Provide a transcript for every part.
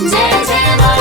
जय जय माँ,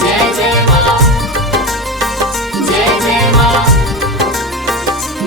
जय जय माँ, जय जय माँ,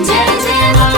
जय जय माँ।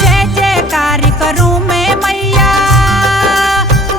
जय जयकार करूं मैं मैया,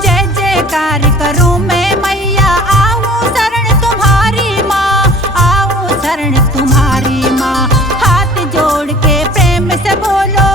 जय जयकार करूं मैं मैया। आऊं शरण तुम्हारी माँ, आऊं शरण तुम्हारी माँ। हाथ जोड़ के प्रेम से बोलो,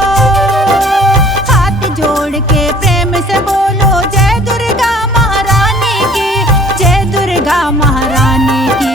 हाथ जोड़ के प्रेम से बोलो। जय दुर्गा महारानी की, जय दुर्गा महारानी की।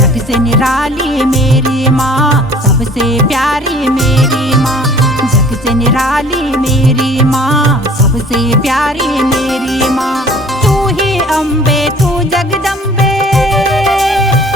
जग से निराली मेरी माँ, सबसे प्यारी मेरी माँ। जग से निराली मेरी माँ, सबसे प्यारी मेरी माँ। तू ही अम्बे तू जगदम्बे,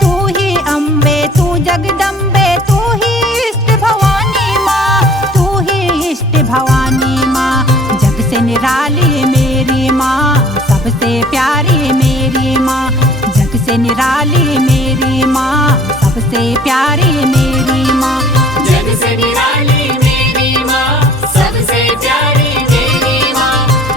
तू ही अम्बे तू जगदम्बे। तू ही इष्ट भवानी माँ, तू ही इष्ट भवानी माँ। जग से निराली मेरी माँ, सबसे प्यारी मेरी माँ। जग से निराली मेरी माँ, सबसे प्यारी मेरी माँ। जग से निराली मेरी माँ, सबसे प्यारी मेरी माँ।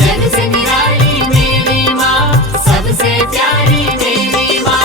जग से निराली मेरी माँ, सबसे प्यारी मेरी माँ।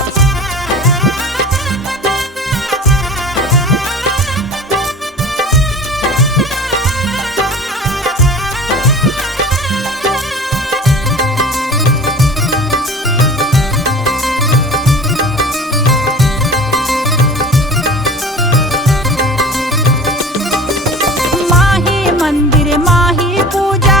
माही मंदिर माही पूजा,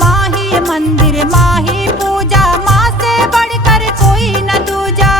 माही मंदिर माही पूजा। माँ से बढ़कर कोई न दूजा,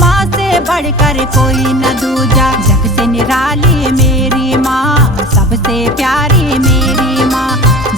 माँ से बढ़कर कोई न दूजा। जग से निराली मेरी माँ, सबसे प्यारी मेरी माँ।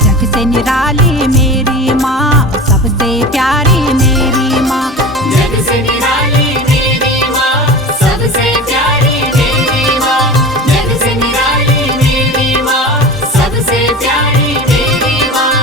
जग से निराली मेरी माँ, सबसे प्यारी मेरी माँ। जग से निराली मेरी माँ, सबसे प्यारी मेरी माँ। जग से निराली मेरी माँ, सबसे प्यारी मेरी माँ।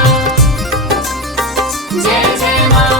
जय जय माँ,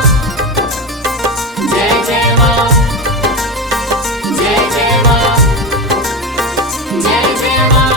जय जय माँ, जय जय माँ, जय जय माँ।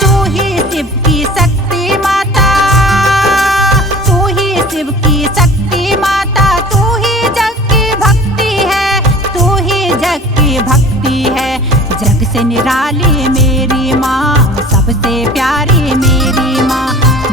तू ही शिव की शक्ति माता, तू ही शिव की शक्ति माता। तू ही जग की भक्ति है, तू ही जग की भक्ति है। जग से निराली मेरी माँ, सबसे प्यारी मेरी माँ।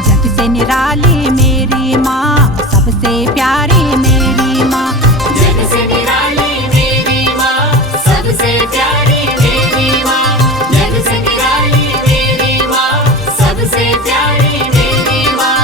जग से निराली मेरी माँ, सबसे प्यारी मेरी माँ। जग से निराली मेरी माँ, सबसे प्यारी मेरी माँ। जग से निराली मेरी माँ, सबसे प्यारी मेरी माँ।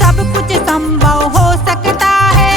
सब कुछ संभव हो सकता है,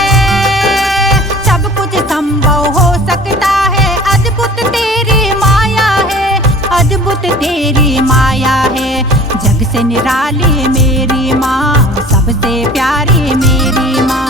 सब कुछ संभव हो सकता है। अद्भुत तेरी माया है, अद्भुत तेरी माया है। जग से निराली मेरी माँ, सबसे प्यारी मेरी माँ।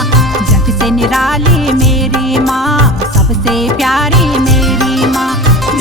जग से निराली मेरी माँ, सबसे प्यारी मेरी माँ।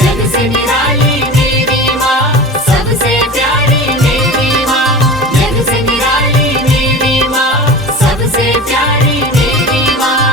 जग से निराली मेरी माँ, सबसे प्यारी मेरी माँ। जग से निराली मेरी माँ, सबसे प्यारी मेरी माँ।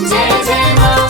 जय जय माँ,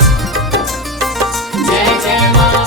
जय जय माँ,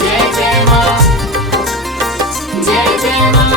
जय जय माँ, जय जय माँ।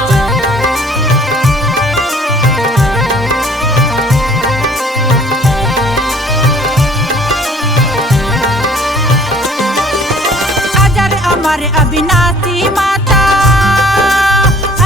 अजर अमर अविनाशी माता,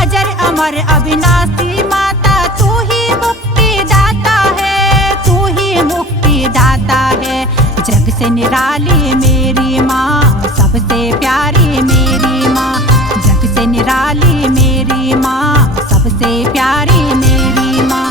अजर अमर अविनाशी माता। तू ही मुक्ति दाता है, तू ही मुक्ति दाता है। जग से निराली मेरी माँ, सबसे प्यारी मेरी माँ। जग से निराली मेरी माँ, सबसे प्यारी मेरी माँ।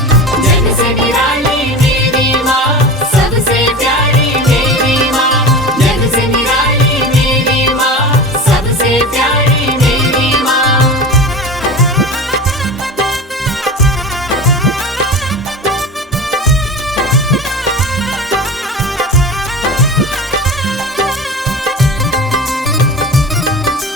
जग से निराली मेरी माँ,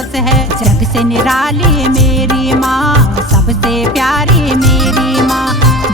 रस है। जग से निराली मेरी माँ, सबसे प्यारी मेरी माँ।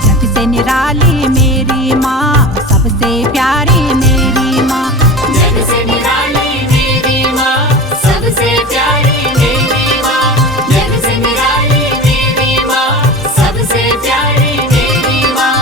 जग से निराली मेरी माँ, सबसे प्यारी मेरी माँ। जग से निराली मेरी माँ, सबसे प्यारी मेरी माँ। जग से निराली मेरी माँ, सबसे प्यारी मेरी माँ।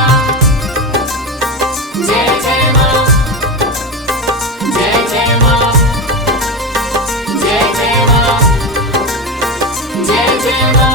जय जय माँ, जय जय माँ, जय जय माँ, जय जय माँ।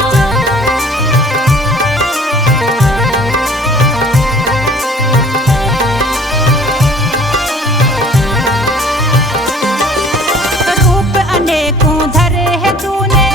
रूप अनेकों धरे है तूने,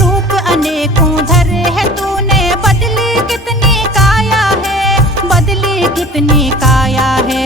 रूप अनेकों धरे है तूने। बदली कितनी काया है, बदली कितनी काया है।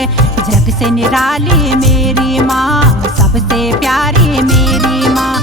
जग से निराली मेरी माँ, सबसे प्यारी मेरी माँ।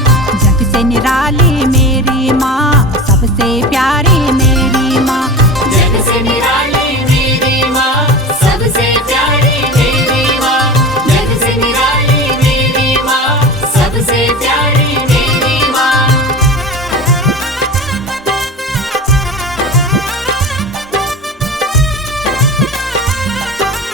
जग से निराली मेरी माँ, सबसे प्यारी मेरी माँ। जग से निराली मेरी माँ, सबसे प्यारी मेरी माँ। जग से निराली मेरी माँ, सबसे प्यारी मेरी माँ।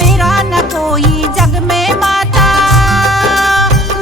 मेरा न कोई जग में माता,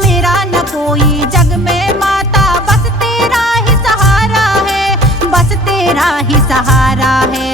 मेरा न कोई जग में माता। बस तेरा ही सहारा है, बस तेरा ही सहारा है।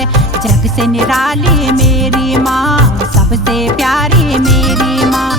जग से निराली मेरी माँ, सबसे प्यारी मेरी माँ।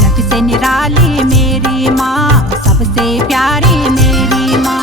जग से निराली मेरी माँ, सबसे प्यारी मेरी माँ।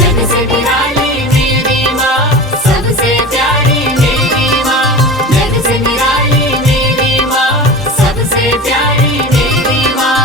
जग से निराली मेरी माँ, सबसे प्यारी मेरी माँ। जग से निराली मेरी माँ, सबसे प्यारी मेरी माँ।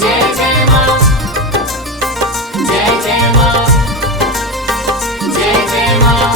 जय जय माँ, जय जय माँ, जय जय माँ,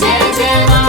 जय जय माँ।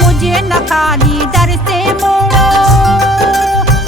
मुझे न खाली दर से मोड़ो,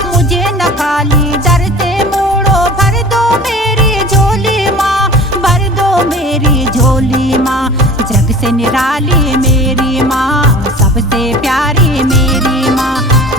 मुझे न खाली दर से मोड़ो। भर दो मेरी झोली माँ, भर दो मेरी झोली माँ। जग से निराली मेरी माँ, सबसे प्यारी मेरी माँ।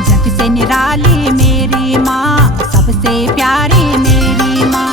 जग से निराली मेरी माँ, सबसे प्यारी मेरी माँ।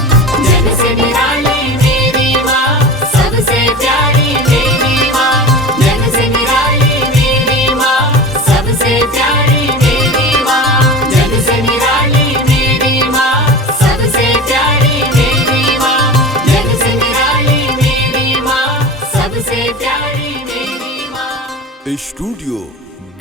जग से निराली मेरी माँ, सबसे प्यारी मेरी माँ। जग से निराली मेरी माँ, सबसे प्यारी मेरी माँ। जग से निराली मेरी माँ, सबसे प्यारी मेरी माँ। जग से निराली मेरी माँ, सबसे प्यारी मेरी माँ। स्टूडियो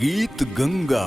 गीत गंगा।